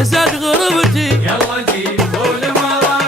جهزت غربتي يلا جيبوا المرا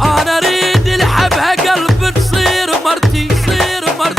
انا اريد الحبها قلب تصير مرتي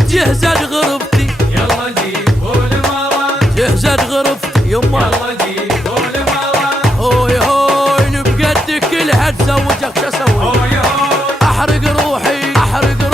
جهزت غربتي يلا جيبوا المرا جهزت غربتي يما يلا جيبوا المرا هوي هوي بقدك كلها تزوجك شسوي هوي هوي احرق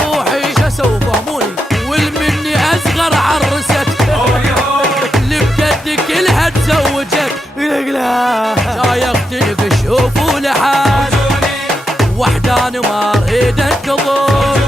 روحي شسوي فهموني والمني اصغر عرستك هوي هوي اللي بقدك كلها تزوجك لا شايختنك شوفوا لحال وحدان ما اريد انتظر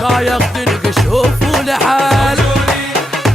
شايختنك شوفوا لحال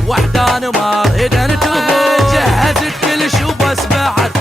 وحدان ما اريد انتظر جهزت كل شو بس بعد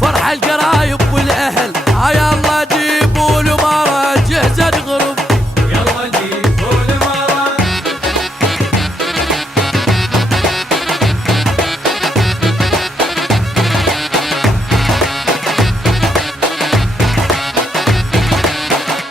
فرح القرايب والاهل هاي الله جيبوا المرا جهزت غرب يلا جيبوا المرا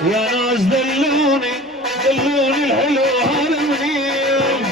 يا ناس دلوني الحلو هذا منين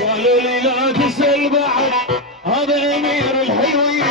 قالوا لي لا تسأل بعد هذا امير الحلوين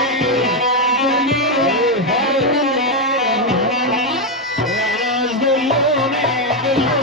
يا ناس دلوني الحلو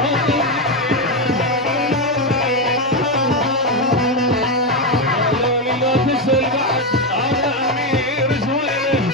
هذا قالوا لي لا تسأل بعد هذا امير زوين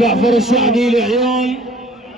جعفر السعدي لعيون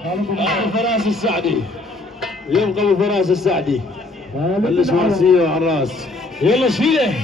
ابو فراس السعدي يبقى ابو فراس السعدي الاسماعيليه وعلى الراس يلا شيله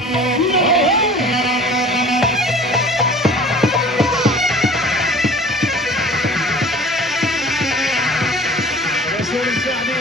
رسول السعدي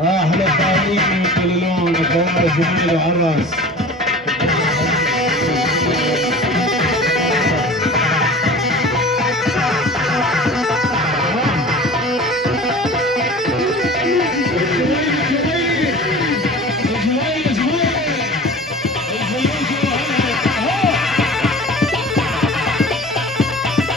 احلى قائمين يقللون الكوارث جميله على الراس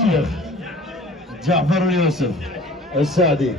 الشيخ جعفر اليوسف السعدي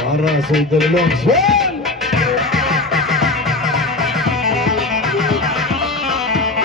وعلى راس الدليلون شوان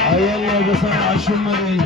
حي الله بصراحة الشمري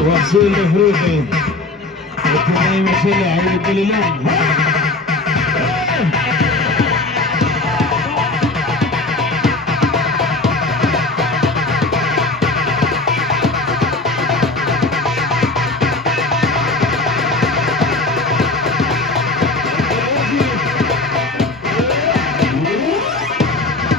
وحسين الافريقي والتنعيم الشلي على الدليلون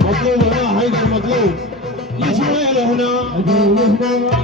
مطلوب هنا حيدر مطلوب يا جميل هنا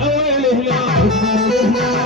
ويلي هنا